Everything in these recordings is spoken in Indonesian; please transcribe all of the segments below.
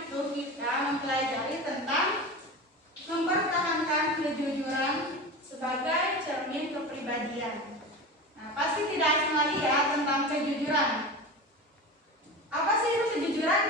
itu kita mempelajari tentang mempertahankan kejujuran sebagai cermin kepribadian. Nah, pasti tidak asing lagi ya tentang kejujuran. Apa sih itu kejujuran?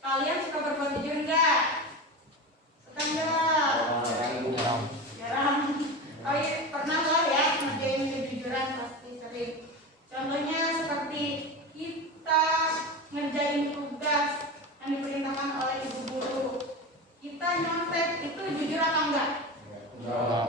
Kalian suka berbuat jujur enggak? Suka enggak? Jarang. Oh iya, pernah lah ya ngerjain kejujuran, pasti sering. Contohnya seperti kita ngerjain tugas yang diperintahkan oleh ibu guru. Kita nyontek, itu jujur atau enggak? Enggak.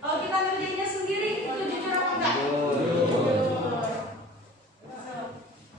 Kalau kita ngerjainnya sendiri, itu jujur atau enggak? Jujur.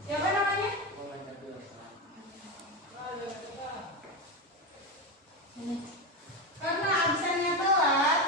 Siapa namanya? Karena absennya telat,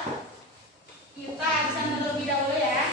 kita absen terlebih dahulu ya.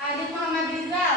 Adit Muhammad Rizal,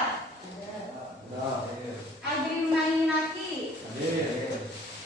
Adrin Mainaki,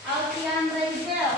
Alfian Rezel,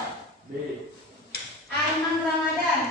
Arman Ramadan,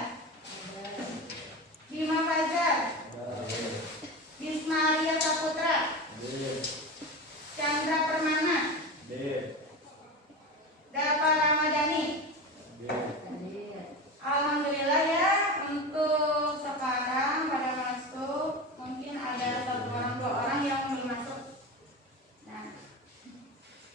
Bima Fajar, Bisma Arya Saputra, Chandra Permana, Dapa Ramadhani. Alhamdulillah ya, untuk sekarang pada masuk mungkin ada 1 orang 2 orang yang belum masuk. Nah,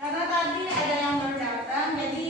karena tadi ada yang baru datang, jadi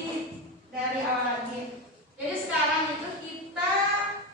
dari awal lagi. Jadi sekarang itu kita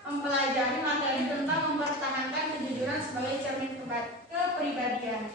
mempelajari materi tentang mempertahankan kejujuran sebagai cermin kepribadian.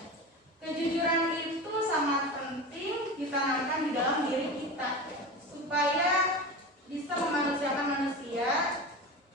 Kejujuran itu sangat penting ditanamkan di dalam diri kita supaya bisa memanusiakan manusia,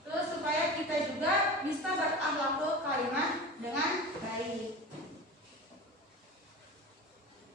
terus supaya kita juga bisa berakhlakul karimah dengan baik.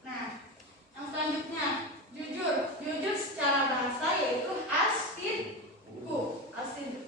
Nah, yang selanjutnya jujur secara bahasa yaitu as-sidqu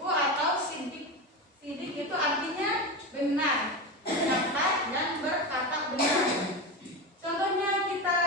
atau sidik. Sidik itu artinya benar, nyata dan berkata benar. Contohnya kita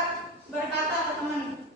berkata ke teman,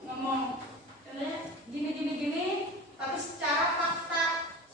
ngomong contohnya gini, tapi secara fakta,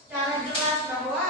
secara jelas bahwa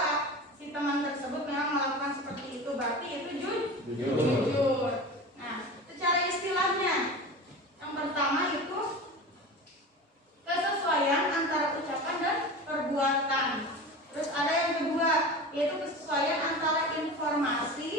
si teman tersebut memang melakukan seperti itu, berarti itu jujur. Nah, secara istilahnya, yang pertama itu kesesuaian antara ucapan dan perbuatan. Terus ada yang kedua, yaitu kesesuaian antara informasi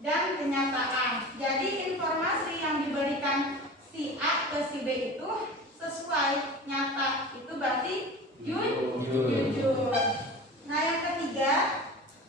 dan kenyataan. Jadi informasi yang diberikan si A ke si B itu sesuai, nyata, itu berarti jujur. Nah, yang ketiga,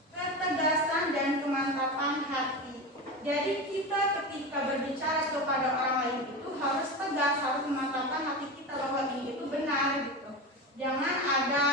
ketegasan dan kemantapan hati. Jadi kita ketika berbicara kepada orang lain itu harus tegas, harus memantapkan hati kita bahwa ini itu benar gitu. Jangan ada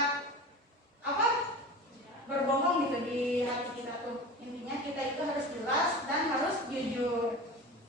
berbohong gitu di hati kita tuh. Intinya kita itu harus jelas dan harus jujur.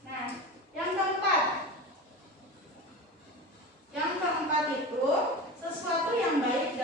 Nah, yang keempat itu sesuatu yang baik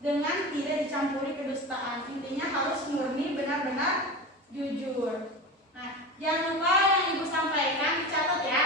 dengan tidak dicampuri kedustaan. Intinya harus murni, benar-benar jujur. Nah, jangan lupa yang ibu sampaikan dicatat ya.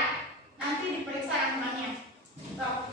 Nanti diperiksa rangkumannya.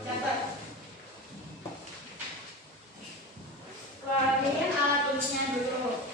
Catat. Keluarin alat tulisnya dulu.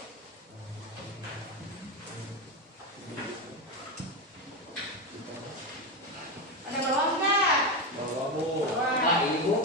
Ada bawa enggak? Bawa Bu. Bawa. Ibu.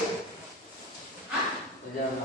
Ajaran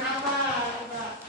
apa? Coba.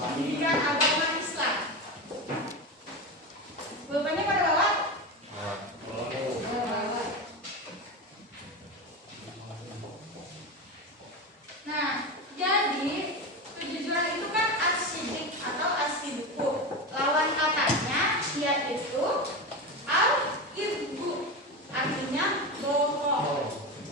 Pendidikan Pendidikan agama Islam.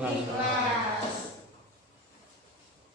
ikhlas.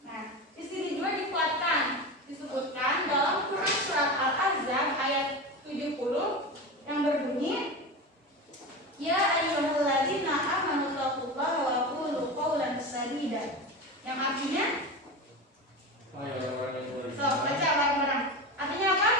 Nah, di sini juga dikuatkan, disebutkan dalam Quran surat Al-Ahzab ayat 70 yang berbunyi, ya ayyuhalladzina amanu taqullaha wa qulu qawlan sadida. Yang artinya, so, baca bareng-bareng. Artinya apa?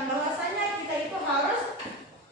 Bahwasanya kita itu harus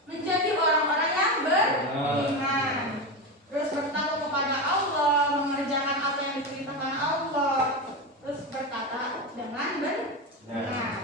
menjadi orang-orang yang beriman, terus bertakwa kepada Allah, mengerjakan apa yang diperintahkan Allah, terus berkata dengan benar.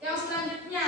Yang selanjutnya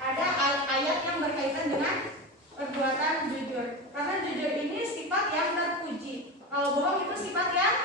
ada ayat yang berkaitan dengan perbuatan jujur, karena jujur ini sifat yang terpuji. Kalau bohong itu sifat yang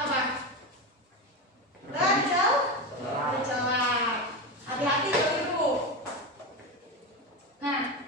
apa? Tercela. Hati-hati keliru. Nah,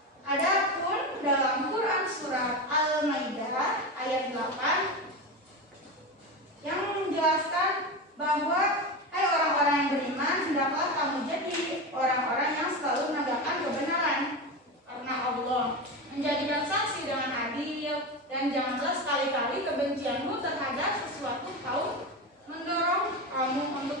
adapun dalam Quran surat Al-Maidah ayat 8 yang menjelaskan bahwa hai orang-orang yang beriman, hendaklah kamu jadi orang-orang yang selalu menegakkan kebenaran karena Allah, menjadikan saksi dengan adil, dan janganlah sekali-kali kebencianmu terhadap sesuatu kaum mendorong kamu untuk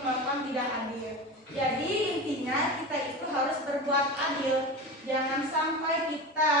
melakukan tidak adil. Jadi intinya kita itu harus berbuat adil. Jangan sampai kita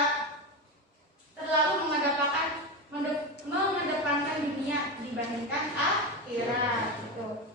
terlalu mengedepankan dunia dibandingkan akhirat gitu.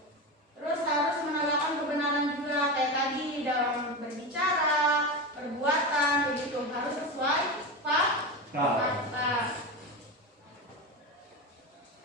Terus harus menegakkan kebenaran juga kayak tadi dalam berbicara, perbuatan begitu harus sesuai fakta.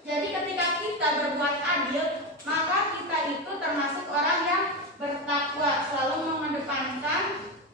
Jadi ketika kita berbuat adil, maka kita itu termasuk orang yang bertakwa, selalu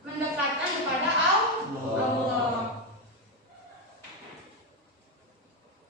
mendekatkan kepada Allah.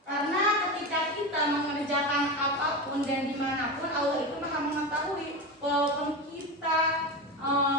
Karena ketika kita mengerjakan apapun dan dimanapun, Allah itu maha mengetahui. Walaupun kita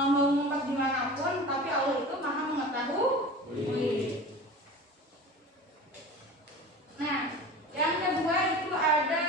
mengumpat dimanapun, tapi Allah itu maha mengetahui. Nah, yang kedua itu ada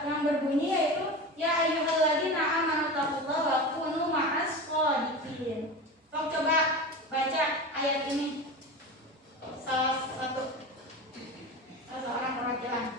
yang berbunyi yaitu ya ayyuhalladzina amanu taqullaha wa kunu ma'as shodiqin. Coba baca ayat ini. Salah seorang perwakilan.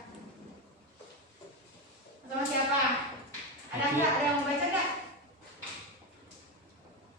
Sama siapa? Ada enggak? Ada yang mau baca enggak?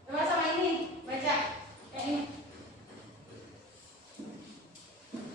Coba sama ini, baca. Yang ini.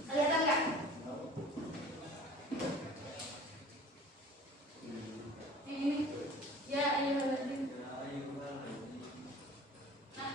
Kelihatan enggak? Ini. Ya ayyuhalladzina. Nah.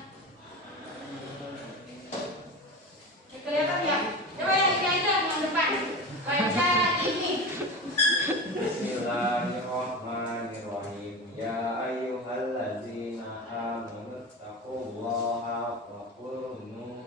Kelihatan ya? Coba yang ini aja yang depan. Baca ini. Bismillahirrahmanirrahim. Ya ayyuhalladzina amanu taqullaha wa kunu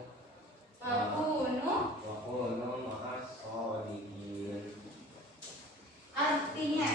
ma'as shodiqin. Artinya,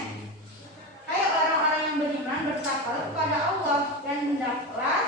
hai orang-orang yang beriman, bertakwa kepada Allah dan hendaklah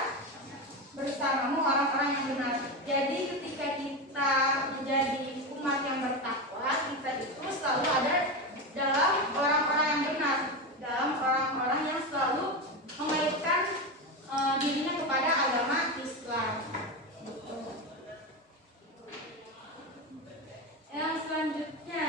bersamamu orang-orang yang benar. Jadi ketika kita menjadi umat yang bertakwa, kita itu selalu ada dalam orang-orang yang benar, dalam orang-orang yang selalu mengaitkan dirinya kepada agama Islam. Yang selanjutnya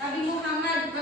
Nabi Muhammad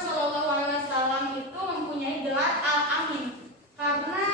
SAW itu mempunyai gelar Al-Amin karena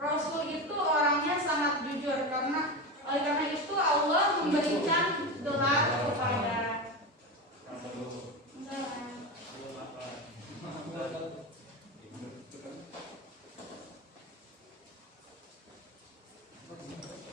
Rasul itu orangnya sangat jujur. Oleh karena itu Allah memberikan gelar kepada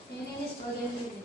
ini sebagai ini.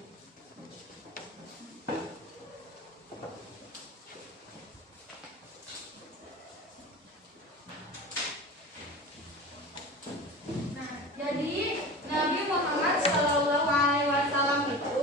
Jadi Nabi Muhammad SAW itu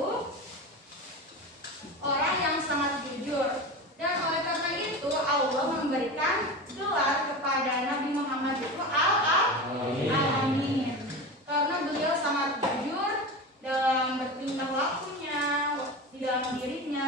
orang yang sangat jujur, dan oleh karena itu Allah memberikan gelar kepada Nabi Muhammad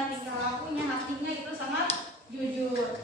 tingkah lakunya, hatinya itu sangat jujur.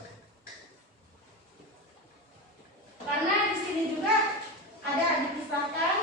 Karena di sini juga ada dikisahkan,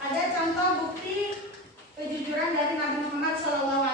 ada contoh bukti kejujuran dari Nabi Muhammad SAW.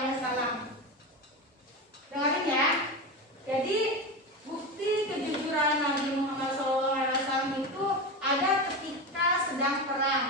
Dengarin ya. Jadi bukti kejujuran Nabi Muhammad SAW itu ada ketika sedang perang.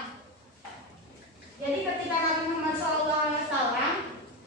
Jadi ketika Nabi Muhammad SAW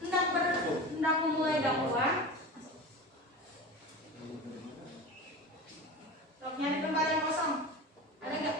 hendak memulai dakwah, nyari tempat yang kosong, ada nggak?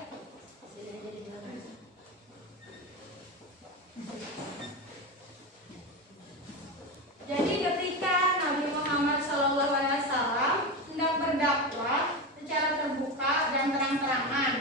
Jadi ketika Nabi Muhammad SAW hendak berdakwah secara terbuka dan terang-terangan,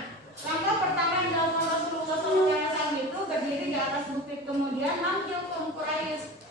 langkah pertama yang dilakukan Rasulullah SAW itu berdiri di atas bukit, kemudian manggil kaum Quraisy,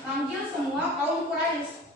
manggil semua kaum Quraisy.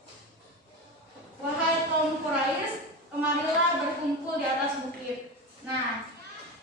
Wahai kaum Quraisy, kemarilah berkumpul di atas bukit. Nah,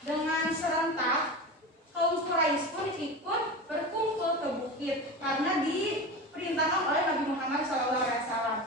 dengan serentak kaum Quraisy pun ikut berkumpul ke bukit karena diperintahkan oleh Nabi Muhammad SAW.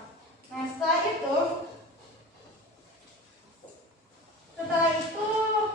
Nah, setelah itu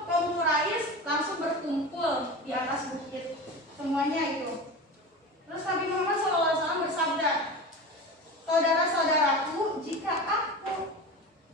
kaum Quraisy langsung berkumpul di atas bukit semuanya itu. Terus Nabi Muhammad SAW bersabda, saudara-saudaraku, jika aku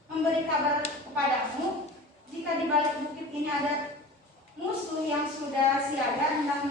memberi kabar kepadamu, jika di balik bukit ini ada musuh yang sudah siaga hendak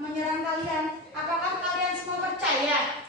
menyerang kalian, apakah kalian semua percaya?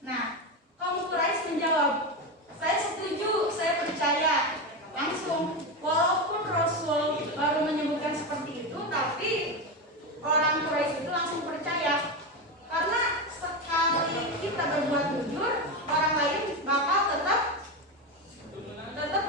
Nah, kaum Quraisy menjawab, saya setuju, saya percaya. Langsung, walaupun Rasul baru menyebutkan seperti itu, tapi orang Quraisy itu langsung percaya. Karena sekali kita berbuat jujur, orang lain bakal tetap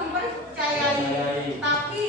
mempercayai. Tapi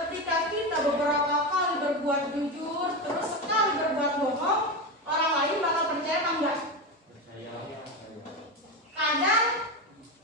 ketika kita beberapa kali berbuat jujur, terus sekali berbuat bohong, orang lain bakal percaya apa enggak? Kadang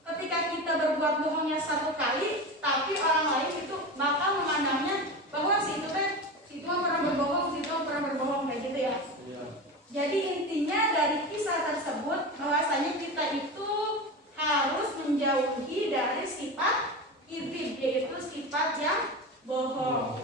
ketika kita berbuat bohongnya satu kali, tapi orang lain itu bakal memandangnya bahwa si itu pernah berbohong kayak gitu ya. Jadi intinya dari kisah tersebut bahwasanya kita itu harus menjauhi dari sifat kibir, yaitu sifat yang bohong.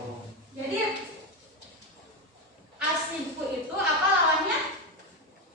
Jadi asidku itu apa lawannya?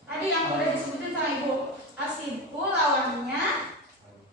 Tadi yang udah disebutin sama Ibu. Asidku lawannya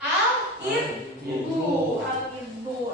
al-kidbu.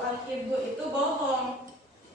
Al-kidbu itu bohong.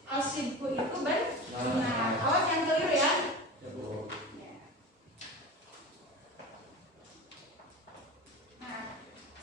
Asidku itu benar. Awas yang keliru ya.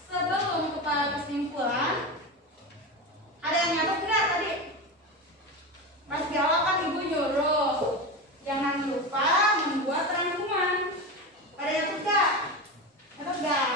Sebelum kepada kesimpulan, ada yang nyatet nggak tadi? Pas di awal kan Ibu nyuruh jangan lupa membuat rangkuman. Ada yang nyatet nggak? Nyatet nggak?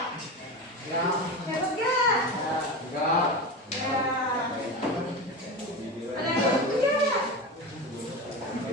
Nyatet nggak? Enggak. Ya. Ada yang nyatet nggak?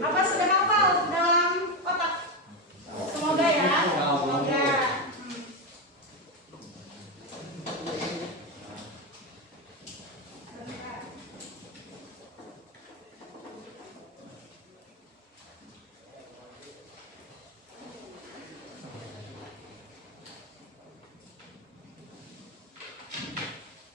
Apa sudah hafal dalam kotak? Semoga ya. Semoga.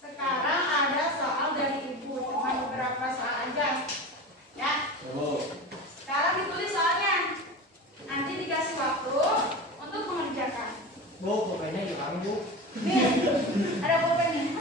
Sekarang ada soal dari Ibu, cuma beberapa soal aja. Ya. Sekarang ditulis soalnya. Nanti dikasih waktu untuk mengerjakan. Bu, pokoknya gimana Bu? Nih, ada pulpennya.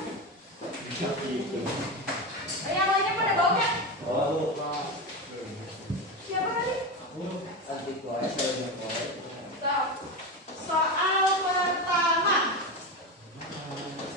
Yang lainnya pada bawa nggak? Siapa tadi? Soal pertama.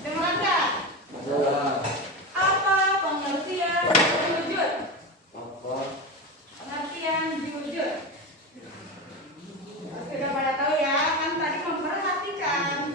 Dengar nggak? Apa pengertian jujur? Pengertian jujur. Sudah pada tahu ya, kan tadi memperhatikan.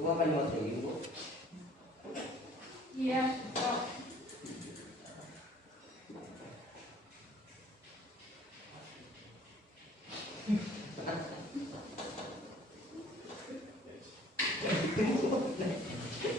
Cuma kan matiin Bu. Iya. Oh.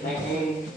Naikin.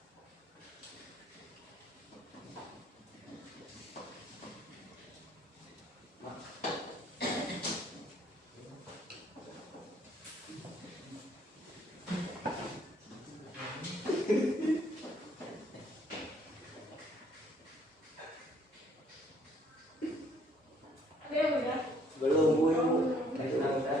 Dia udah. Belum Bu. Udah.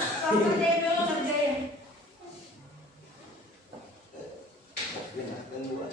Kamu kerjain dulu, kerjain. Enakan dua.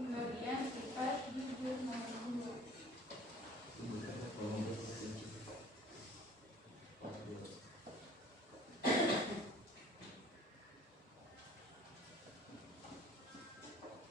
Kemudian kita jujur mau dulu.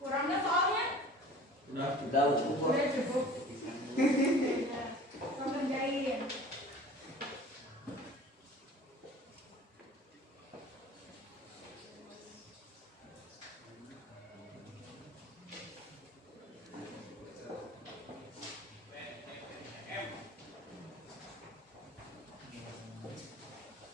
Kurangnya soalnya? Sudah cukup. Udah cukup. Ya, kamu kerjain.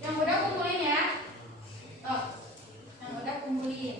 Yang udah kumpulin ya. Oh, yang udah kumpulin.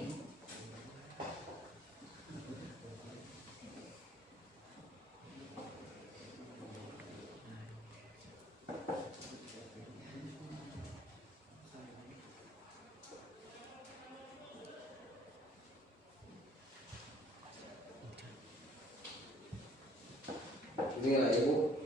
Ini lah ya Bu.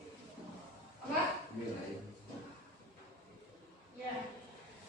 Apa? Ini lah ya. Ya,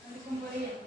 harus kumpulin.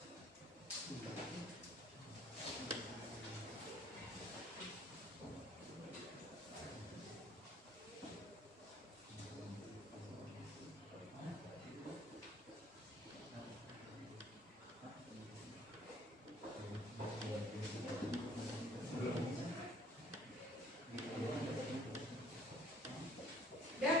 Udah,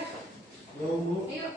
Belum Bu. yuk.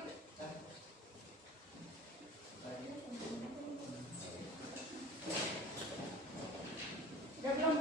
Udah belum?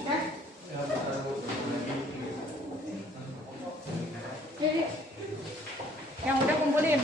Udah? Jadi, yang udah kumpulin.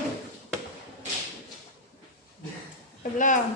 Belum.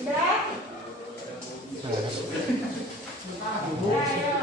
Udah? Udah, ayo.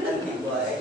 Nanti baik.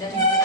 Iya, iya.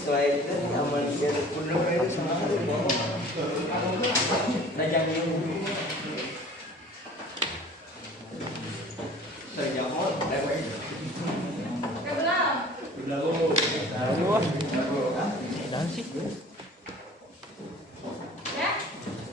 Selain itu aman dia penuh itu sama najang ini.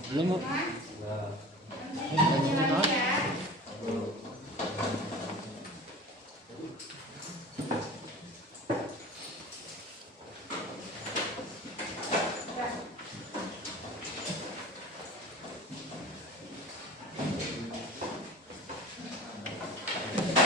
Belum. Nah, Nah, nanti lagi ya.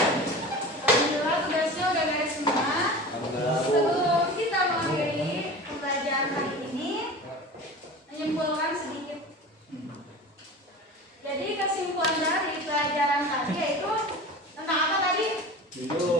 Alhamdulillah tugasnya udah beres semua. Sebelum kita mengakhiri pembelajaran hari ini, menyimpulkan sedikit. Jadi kesimpulan dari pelajaran tadi yaitu tentang apa tadi? Jujur.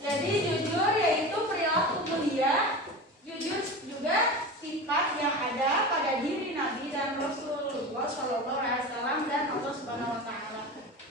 Jadi jujur yaitu perilaku mulia, jujur juga sifat yang ada pada diri Nabi dan Rasulullah SAW dan Allah Subhanahu Wa Taala.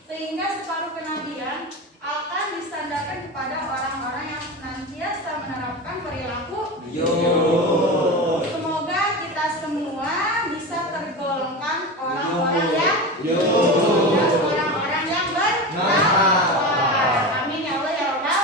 Sehingga separuh kenabian akan disandarkan kepada orang-orang yang senantiasa menerapkan perilaku jujur. Semoga kita semua bisa tergolongkan orang-orang yang jujur dan orang-orang yang bertakwa. Amin ya Allah ya Rabbal.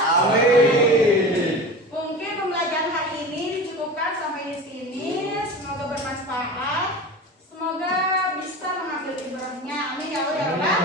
Mungkin pembelajaran hari ini dicukupkan sampai di sini. Semoga bermanfaat. Semoga bisa mengambil ibrahnya. Amin ya Allah ya Rabbal.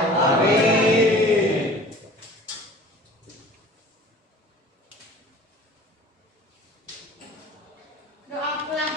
Doa pulang.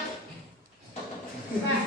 Pak.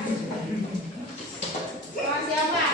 Sama siapa?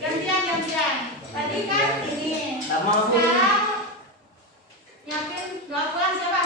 Gantian. Tadi kan ini. Sekarang nyiapin doa pulang siapa?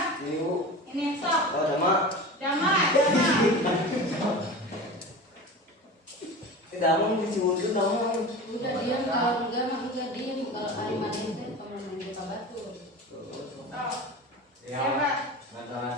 Ini sok. Dama. Udah diam, kalau enggak mah enggak diam. Kalau hari mana itu kalau main buka batu. Oh. Siapa? Masalah